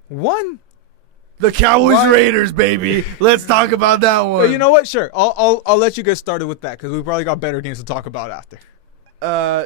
One, the Cowboys Raiders, baby. Let's talk about that one. Well, you know what? Sure, I'll let you get started with that because we probably got better games to talk about after.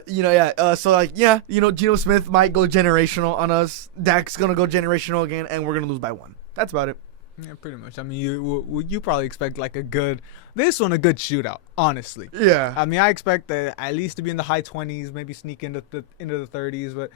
Geno Smith might go generational on us. Dak's gonna go generational again, and we're gonna lose by 1. That's about it. Yeah, pretty much. I mean, you probably expect like a good shootout, honestly. Yeah. I mean, I expect at least to be in the high 20s, maybe sneak into the 30s. But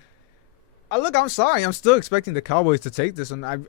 I'm sorry, I'm still expecting the Cowboys to take this. And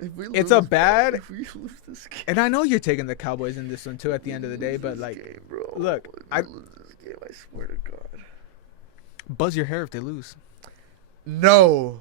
it's a bad. If we lose this game, and I know you're taking the Cowboys in this one too. At the end of the day, but I lose this game. I swear to God. Buzz your hair if they lose. No.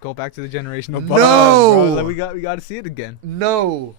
Go back to the generational buzz. No. Bro. We got to see it again. No.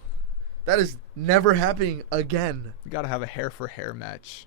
That is never happening again. We got to have a hair for hair match.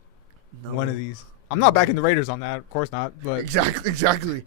No. One of these. I'm not backing the Raiders on that. Of course not. But Exactly.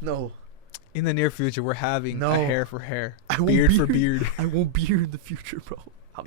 No. in the near future, we're having No. a hair for hair, I won't beard be for here. beard. I won't be here in the future, bro.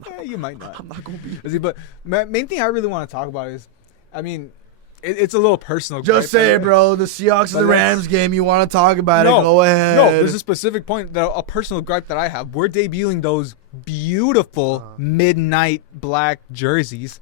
Yeah, you might not. I'm not gonna be. See, but main thing I really want to talk about is, I mean, it's a little personal. Just say it, bro. The Seahawks and the Rams game. You want to talk about it? Go ahead. No, there's a specific point, a personal gripe that I have. We're debuting those beautiful midnight black jerseys.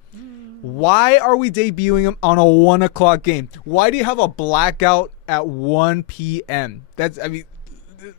Why are we debuting them on a 1 o'clock game? Why do you have a blackout at 1 p.m.?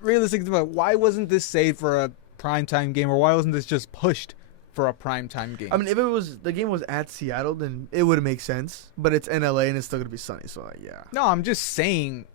Realistically, why wasn't this saved for a primetime game, or why wasn't this just pushed for a primetime game? I mean, if the game was at Seattle, then it would make sense. But it's in LA and it's still gonna be sunny, so yeah. No, I'm just saying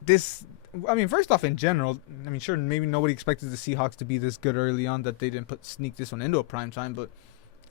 this. I mean, first off, in general, I mean, sure, maybe nobody expected the Seahawks to be this good early on that they didn't sneak this one into a prime time. But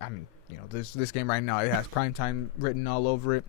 I mean, you know, this game right now, it has prime time written all over it.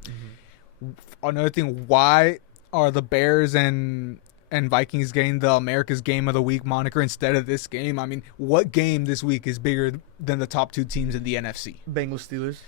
Mm-hmm. Another thing, why are the Bears and Vikings getting the America's Game of the Week moniker instead of this game? I mean, what game this week is bigger than the top two teams in the NFC? Bengals Steelers.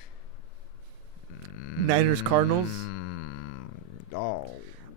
Niners Cardinals. Oh,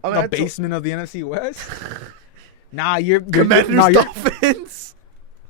I mean, the basement of the NFC West. Nah, you're Commanders Dolphins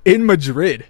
in Madrid.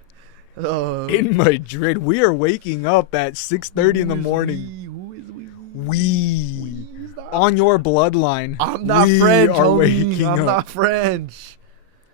Uh, In Madrid, we are waking up at 6:30 in the morning. Who is we? We on your bloodline. I'm not we French, are homie. waking I'm up. not French.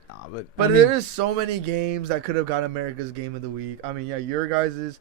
Nah, But I mean, there is so many games that could have got America's Game of the Week. I mean, yeah, your guys'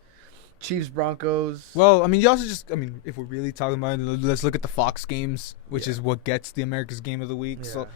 Chiefs Broncos. well, I mean, you also just, I mean, if we're really talking about it, let's look at the Fox games, which is what gets the America's Game of the Week. Yeah. So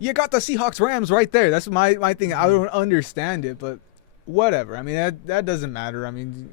you got the Seahawks Rams right there. That's my thing. I don't understand it, but whatever. I mean, that doesn't matter. I mean,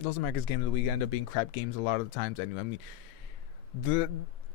those America's Game of the Week end up being crap games a lot of the times anyway. I mean,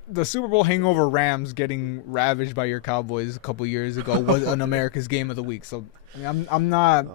the Super Bowl hangover Rams getting ravaged by your Cowboys a couple years ago was an America's Game of the Week. So I mean, I'm not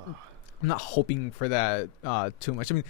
hoping for that too much. I mean,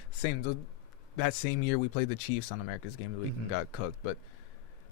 that same year we played the Chiefs on America's Game of the Week and got cooked. But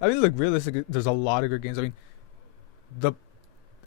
I mean, look, realistically, there's a lot of good games. I mean,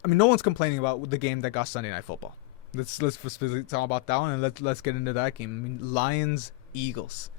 no one's complaining about the game that got Sunday Night Football. Let's specifically talk about that one, and let's get into that game. I mean, Lions Eagles.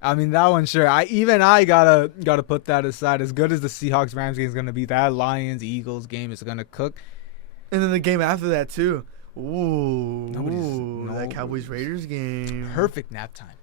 I mean, that one, sure. I gotta put that aside. As good as the Seahawks Rams game is gonna be, that Lions Eagles game is gonna cook. And then the game after that too. That Cowboys Raiders game. Perfect nap time.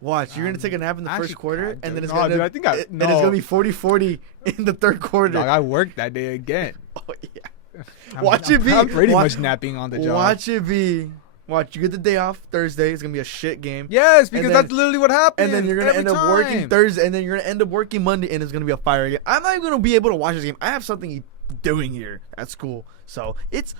Watch, you're gonna take a nap in the actually first quarter, can't, and then dude. it's No, gonna dude, I think I- and it's gonna be 40-40 in the third quarter. Dog, I worked that day again. Oh yeah. Watch it be. I'm pretty Watch- much napping on the job. Watch it be. Watch, you get the day off Thursday. It's gonna be a shit game. Yes, because And then- that's literally what happened. And then you're gonna end up working Thursday, and then you're gonna end up working Monday, and it's gonna be a fire game. I'm not even gonna be able to watch this game. I have something doing here at school, so it's.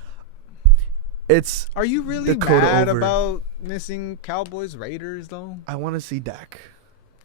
Are you really the code mad over. about missing Cowboys Raiders though? I want to see Dak.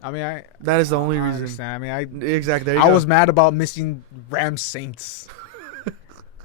I mean, That is the only I reason. understand. I mean, Exactly. There you I go. was mad about missing Rams Saints.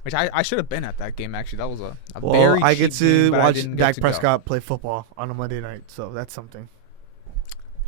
Which I should have been at that game actually. That was a Well, very I get cheap game, to but I watch didn't get Dak to go. Prescott play football on a Monday night, so that's something.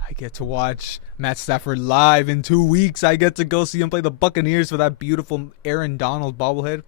I get to watch Matt Stafford live in 2 weeks. I get to go see him play the Buccaneers for that beautiful Aaron Donald bobblehead.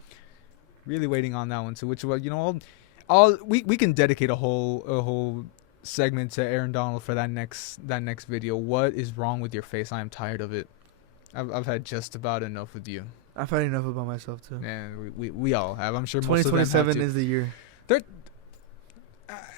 Really waiting on that one too. Which, well, you know, we can dedicate a whole segment to Aaron Donald for that next video. What is wrong with your face? I am tired of it. I've had just about enough with you. I've had enough about myself too. And we all have. I'm sure most of them have 2027 too. is the year.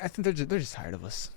I think they're just tired of us.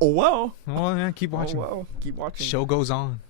Oh wow! Well, yeah, keep watching. Oh wow! Keep watching. Show goes on.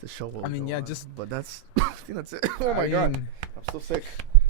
The show will I mean, go yeah, on, just- but that's. I think that's it. Oh my god! mean, I'm still sick.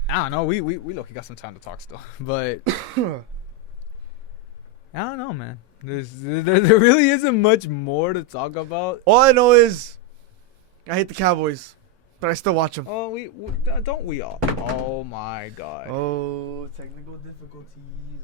I don't know. We look, got some time to talk still, but I don't know, man. There really isn't much more to talk about. All I know is, I hate the Cowboys, but I still watch them. Oh, we don't we all? Oh my god. Oh, technical difficulties.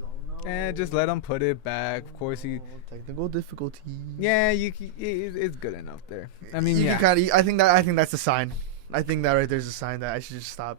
Oh no. And just let him put it back. Of course he. Technical difficulties. Yeah, it's good enough there. I mean, You yeah, can kinda, I think that's a sign. I think that right there's a sign that I should just stop.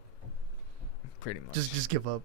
pretty much. Just give up.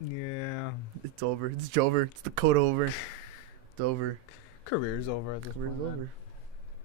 Yeah. It's over. It's over. It's the code over. It's over. Career's over at this We're point. man.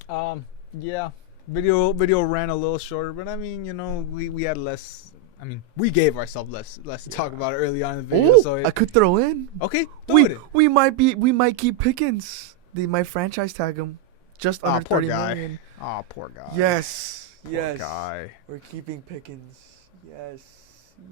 over. Yeah. Video ran a little shorter, but I mean, you know, we had less. I mean, we gave ourselves less to talk about early on in the video. Oh, So I could throw in. okay, do it. We might keep Pickens. They might franchise tag him. Just Ah, under poor 30 guy. million. Oh, poor guy. Yes. Poor Yes. guy. We're keeping Pickens. Yes.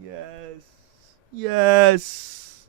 Yes. Yes.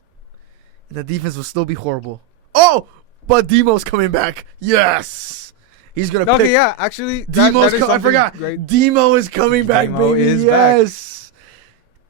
And the defense will still be horrible. Oh, but Demo's coming back. Yes. He's gonna Okay, pick. yeah, actually, Demo's is I something forgot. great. Demo is coming back, Demo baby. is back. Yes.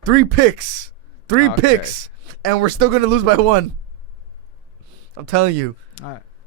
3 picks. 3 Okay. picks. And we're still gonna lose by 1. I'm telling you.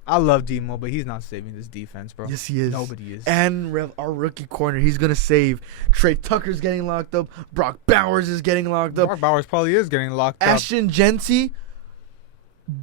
I love Demo, but he's not saving this defense, bro. Yes, he is. Nobody is. And our rookie corner, he's gonna save. Trey Tucker's getting locked up. Brock Bowers is getting locked up. Mark Bowers probably is getting locked up. Ashton Genty,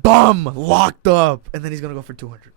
locked up, and then he's gonna go for 200.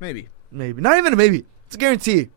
Maybe. Maybe not even a maybe. It's a guarantee.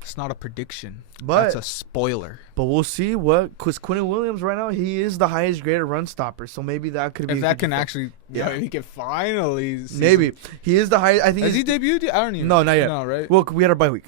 It's not a prediction. But That's a spoiler. we'll see what because Quinn Williams right now he is the highest graded run stopper, so maybe that could be If that can actually, Yeah. he can finally. See maybe he is the highest. I think Has he's, he debuted? I don't even. No, not yet. No, right? well we had our bye week.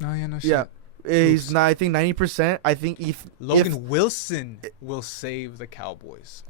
No, yeah, no shit. Yeah, he's Oops. not. I think 90%. I think if Logan Wilson will save the Cowboys.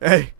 hey.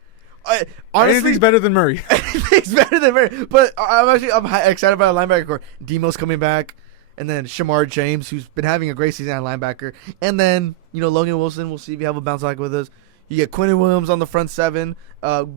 Honestly, Anything's better than Murray. Anything's better than Murray. But I'm excited about a linebacker core. Demo's coming back. And then Shamar James, who's been having a great season at linebacker. And then, Logan Wilson. We'll see if you have a bounce back with us. You get Quentin Williams on the front 7.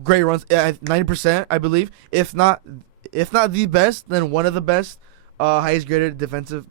Great runs. 90%, I believe. If not the best, then one of the best highest graded defensive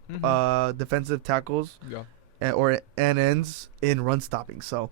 tackles Yeah. and ends in run stopping. So,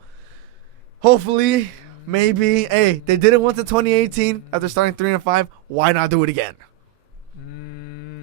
hopefully, maybe. Hey, they did it once in 2018 after starting 3-5. Why not do it again?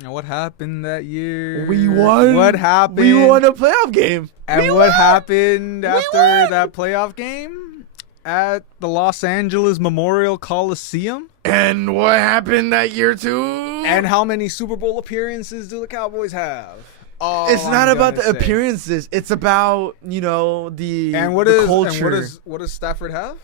What happened that year? We won. What happened? We won a playoff game. And We what won. happened We after won. that playoff game at the Los Angeles Memorial Coliseum? And what happened that year too? And how many Super Bowl appearances do the Cowboys have? It's not about the appearances. It's about the And what the is culture. and what does Stafford have?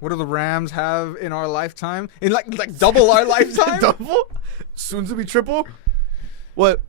What do the Rams have in our lifetime? In like double our lifetime? Double? Soon to be triple? What?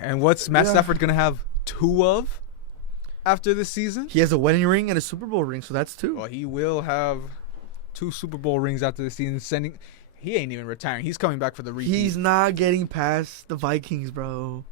And what's Matt Yeah. Stafford gonna have 2 of after this season? He has a wedding ring and a Super Bowl ring, so that's 2. Well, he will have 2 Super Bowl rings after the season. He ain't even retiring. He's coming back for the repeat. He's not getting past the Vikings, bro.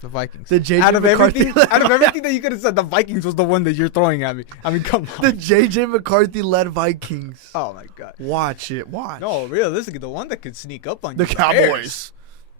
The Vikings. The JJ out of McCarthy everything that you could have said, the Vikings was the one that you're throwing at me. I mean, come on. The JJ McCarthy led Vikings. Oh my god. Watch it. Watch. No, realistically, the one that could sneak up on The you. Cowboys.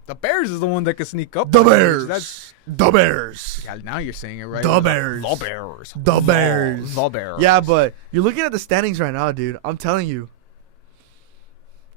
The Bears is the one that could sneak up. The on you. Bears. That's The Bears. yeah. Now you're saying it right. The Bears. The Bears. The Bears. The Bears. Yeah, but you're looking at the standings right now, dude. I'm telling you.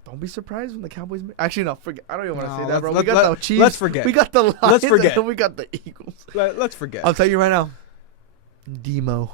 Don't be surprised when the Cowboys. Actually, no. Forget. I don't even want to No, say that, bro. let's- We got let- the Chiefs. let's forget. We got the Lions. Let's forget. And we got the Eagles. Let's forget. I'll tell you right now. Demo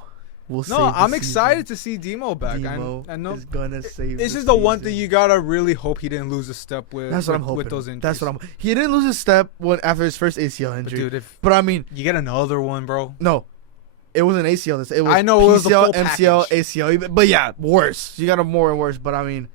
will save No, the I'm season. excited to see Demo back. Demo I know is gonna save. this the is the one thing season. you gotta really hope he didn't lose a step with. That's what I'm with hoping. those injuries. That's what I'm. He didn't lose his step after his first ACL But injury. dude, if But I mean, you get another one, bro. no, it was an ACL. It was I know it was the PCL, full MCL, package. ACL. But yeah, worse. You got a more and worse. But I mean,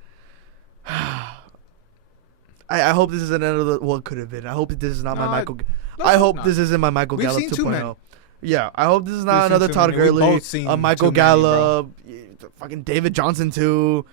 I hope this isn't another. Well, it could have been. I hope that this is not my No, Michael. no, I hope no. this isn't my Michael We've Gallup seen too 2.0. many. Yeah, I hope this is We've not seen another too Todd many. We've Gurley, both seen a Michael too many, bro. Gallup, fucking David Johnson too.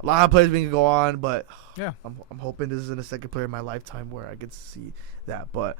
A lot of players we can go on, but Yeah. I'm hoping this isn't a second player in my lifetime where I get to see that. But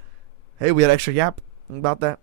hey, we had extra yap about that.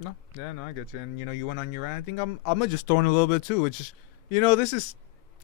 No, yeah, no, I get you. And you went on your rant. I think I'm gonna just throw in a little bit too. It's just, this is,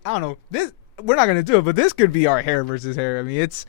I don't know. This we're not gonna do it, but this could be our hair versus hair. I mean, it's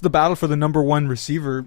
the battle for the number 1 receiver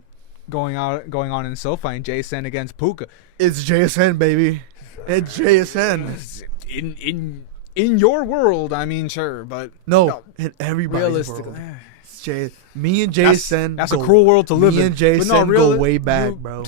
going on in SoFi and JSN against Puka. It's JSN, baby. It's JSN. In your world, I mean, sure, but No, in everybody's realistically, world. It's me and that's JSN. a cruel world to live Me in. and But Jason no, go way back, bro.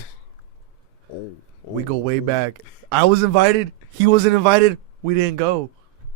We go way back. I was invited. He wasn't invited. We didn't go.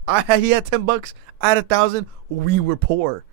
He had $10. I had 1,000. We were poor.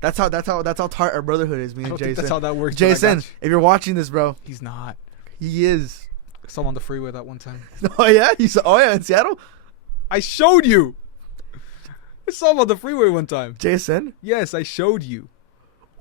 That's how tight our brotherhood is. Me I and don't Jason. think that's how that works. but I Jason, got you. if you're watching this, bro, He's not. he is. I saw him on the freeway that one time. Oh yeah, in Seattle. I showed you. I saw him on the freeway one time. Jason. Yes, I showed you.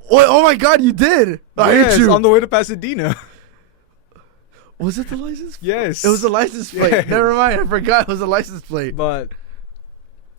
Oh my God, you did. I Yes, hate you. on the way to Pasadena. Was it the license plate? Yes. It was a license plate. Yes. Never mind. I forgot it was a license plate. But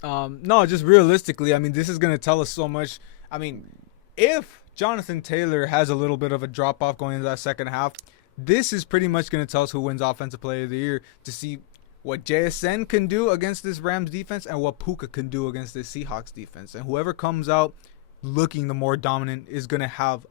No, just realistically, I mean, this is gonna tell us so much. I mean, if Jonathan Taylor has a little bit of a drop off going into that second half, this is pretty much gonna tell us who wins Offensive Player of the Year, to see what JSN can do against this Rams defense and what Puka can do against this Seahawks defense. And whoever comes out looking the more dominant is gonna have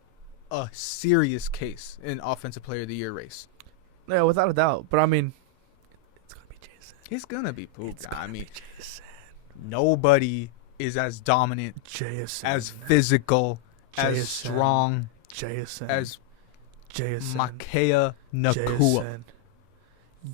a serious case in Offensive Player of the Year race. Yeah, without a doubt. But I mean, it's gonna be Jason. It's gonna be Puka. I mean, Jason. nobody is as dominant, Jason. as physical, as Jason. strong Jason. as Jason. Makaya Nakua. Jason.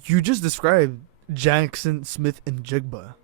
You just described Jackson Smith and Jigba.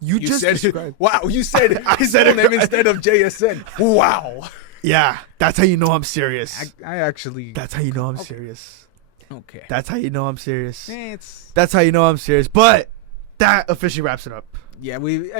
You just said described. wow, you said I said it name instead of JSN. Wow. Yeah, that's how you know I'm serious. I actually That's how you know I'm serious. okay. That's how you know I'm serious. It's That's how you know I'm serious. But that officially wraps it up. yeah, we're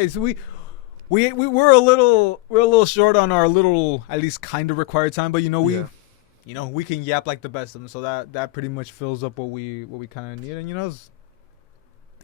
a little short on our little at least kind of required time, but Yeah. we can yap like the best of them, so that pretty much fills up what we kind of need, and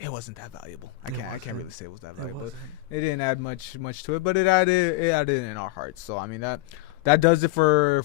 it wasn't that valuable. I can't really say it was that valuable. It didn't add much to it, but it added in our hearts. So I mean that does it for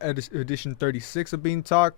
edition 36 of Bean Talk.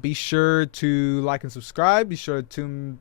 Be sure to like and subscribe. Be sure to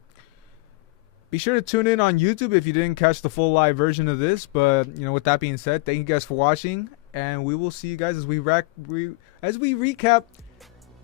tune in on YouTube if you didn't catch the full live version of this. But with that being said, thank you guys for watching, and we will see you guys as we recap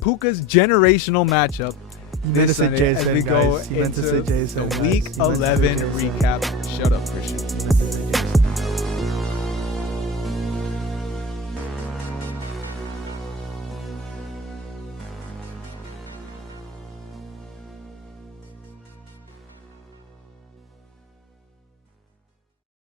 Puka's generational matchup. You meant to say Sunday as Jason, we go guys. You meant to into say Jason, the guys. Week You meant to say 11 Jason. recap. Shut up, Christian.